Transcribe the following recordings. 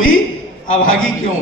हुई अभागी क्यों।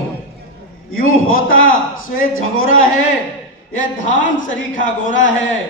यूं होता श्वेत झंगोरा है, यह धान सरीखा गोरा है,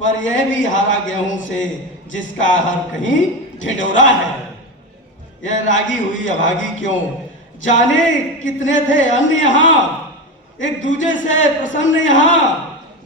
पर यह भी हारा गेहूं से जिसका हर कहीं ढिंढोरा है। यह रागी हुई अभागी क्यों। जाने कितने थे अन्य यहाँ, एक दूजे से प्रसन्न यहाँ,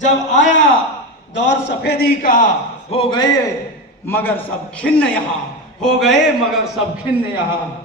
जब आया दौर सफेदी का हो गए मगर सब खिन्न यहाँ, हो गए मगर सब खिन्न यहाँ।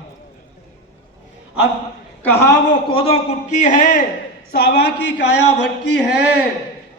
अब कहाँ वो कोदो कुटकी है, सावा की काया भटकी है,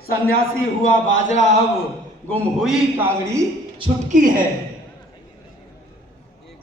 सन्यासी हुआ बाजरा अब गुम हुई कांगड़ी छुटकी है।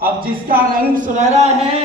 अब जिसका रंग सुनहरा है,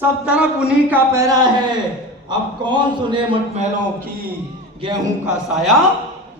सब तरफ उन्हीं का पैरा है, अब कौन सुने मटमैलों की, गेहूं का साया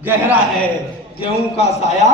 गहरा है, गेहूं का साया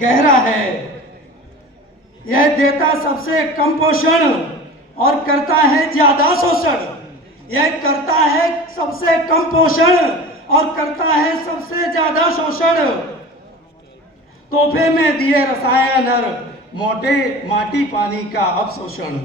गहरा है। यह देता सबसे कम पोषण और करता है ज्यादा शोषण। यह करता है सबसे कम पोषण और करता है सबसे ज्यादा शोषण। तोहफे में दिए रसायन और मोटे माटी पानी का अवशोषण,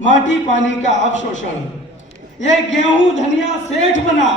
माटी पानी का अवशोषण। यह गेहूं धनिया सेठ बना।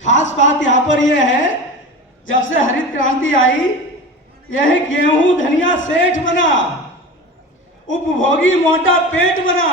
खास बात यहाँ पर यह है, जब से हरित क्रांति आई, यह गेहूं धनिया सेठ बना, उपभोगी मोटा पेट बना।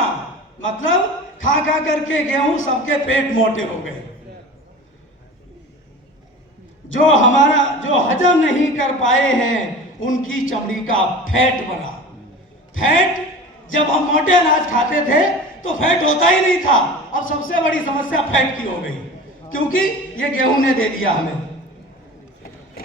मतलब खा खा करके गेहूं सबके पेट मोटे हो गए। जो हजम नहीं कर पाए हैं उनकी चमड़ी का फैट बना। फैट, जब हम मोटे अनाज खाते थे तो फैट होता ही नहीं था। अब सबसे बड़ी समस्या फैट की हो गई, क्योंकि ये गेहूं ने दे दिया हमें।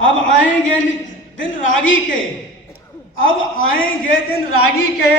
अब आएंगे दिन रागी के, अब आएंगे दिन रागी के,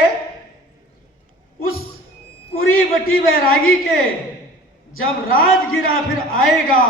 उस कुरी बटी बैरागी के, जब राज गिरा फिर आएगा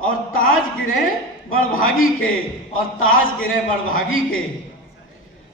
और ताज गिरे बड़भागी के, और ताज गिरे बड़भागी के।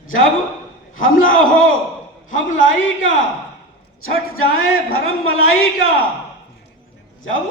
जब हमला हो हमलाई का, छट जाए भरम मलाई का। जब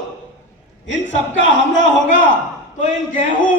इन सबका हमला होगा तो इन गेहूं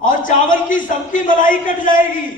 और चावल की सबकी मलाई कट जाएगी,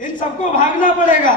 इन सबको भागना पड़ेगा।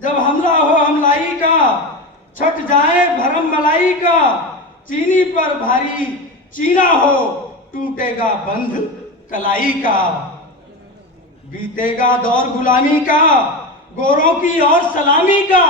जब हमला हो हमलाई का, छट जाए भरम मलाई का, चीनी पर भारी चीना हो, टूटेगा बंध कलाई का। बीतेगा दौर गुलामी का, गोरों की और सलामी का।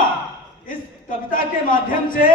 इस कविता के माध्यम से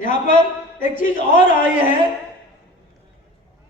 यहाँ पर एक चीज और आई है,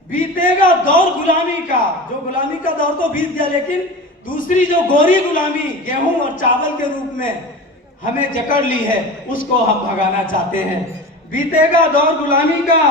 बीतेगा दौर गुलामी का। जो गुलामी का दौर तो बीत गया, लेकिन दूसरी जो गोरी गुलामी गेहूं और चावल के रूप में हमें जकड़ ली है, उसको हम भगाना चाहते हैं। बीतेगा दौर गुलामी का,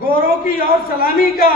गोरों की और सलामी का,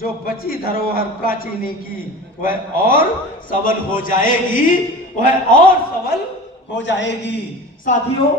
जो बची धरोहर प्राचीनी की वह और सबल हो जाएगी, वह और सबल हो जाएगी। साथियों,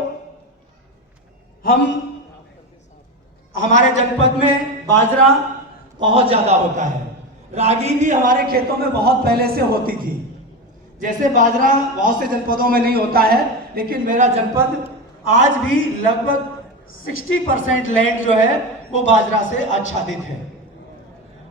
हमारे जनपद में बाजरा बहुत ज्यादा होता है। रागी भी हमारे खेतों में बहुत पहले से होती थी। जैसे बाजरा बहुत से जनपदों में नहीं होता है, लेकिन मेरा जनपद आज भी लगभग 60% लैंड जो है वो बाजरा से आच्छादित है।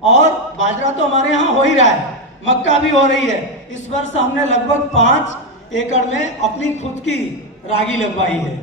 और बाजरा तो हमारे यहाँ हो ही रहा है, मक्का भी हो रही है। इस वर्ष हमने लगभग 5 एकड़ में अपनी खुद की रागी लगवाई है।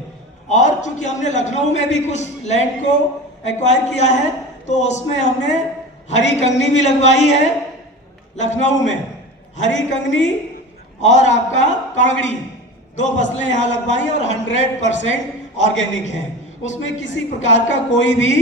और चूंकि हमने लखनऊ में भी कुछ लैंड को एक्वायर किया है, तो उसमें हमने हरी कंगनी भी लगवाई है। लखनऊ में हरी कंगनी और आपका कांगड़ी, 2 फसलें यहाँ लगवाई और 100% ऑर्गेनिक हैं। उसमें किसी प्रकार का कोई भी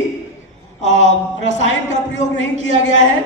रसायन का प्रयोग नहीं किया गया है।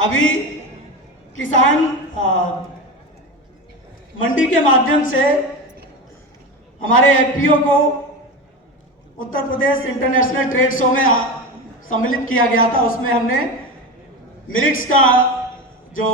अभी किसान मंडी के माध्यम से हमारे एफपीओ को Uttar Pradesh international trade show में सम्मिलित किया गया था। उसमें हमने मिलिट्स का जो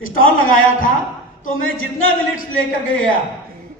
स्टॉल लगाया था, तो मैं जितना मिलिट्स लेकर गया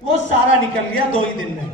वो सारा निकल गया 2 ही दिन में,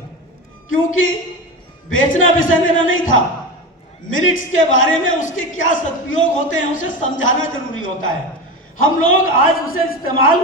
क्योंकि बेचना विषय मेरा नहीं था। मिलिट्स के बारे में उसके क्या सदुपयोग होते हैं उसे समझाना जरूरी होता है। हम लोग आज उसे इस्तेमाल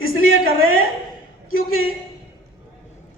इसलिए कर रहे हैं क्योंकि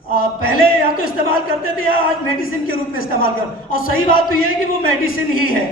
पहले या तो इस्तेमाल करते थे या आज मेडिसिन के रूप में इस्तेमाल कर। और सही बात तो यह है कि वो मेडिसिन ही है,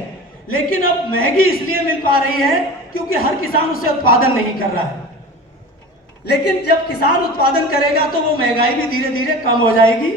लेकिन अब महंगी इसलिए मिल पा रही है क्योंकि हर किसान उसे उत्पादन नहीं कर रहा है। लेकिन जब किसान उत्पादन करेगा तो वो महंगाई भी धीरे धीरे कम हो जाएगी।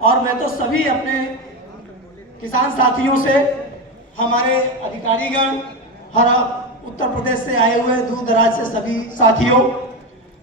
और मैं तो सभी अपने किसान साथियों से, हमारे अधिकारीगण, हर उत्तर प्रदेश से आए हुए दूर दराज से सभी साथियों,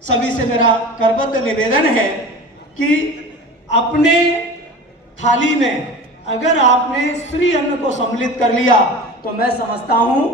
सभी से मेरा करबद्ध निवेदन है कि अपने थाली में अगर आपने श्री अन्न को सम्मिलित कर लिया तो मैं समझता हूं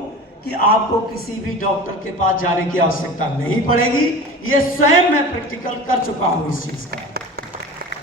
कि आपको किसी भी डॉक्टर के पास जाने की आवश्यकता नहीं पड़ेगी। ये स्वयं मैं प्रैक्टिकल कर चुका हूं इस चीज का,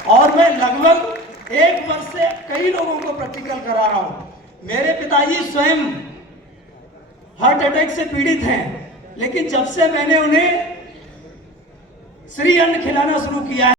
और मैं लगभग 1 वर्ष से कई लोगों को प्रैक्टिकल करा रहा हूं। मेरे पिताजी स्वयं हार्ट अटैक से पीड़ित हैं, लेकिन जब से मैंने उन्हें श्री अन्न खिलाना शुरू किया है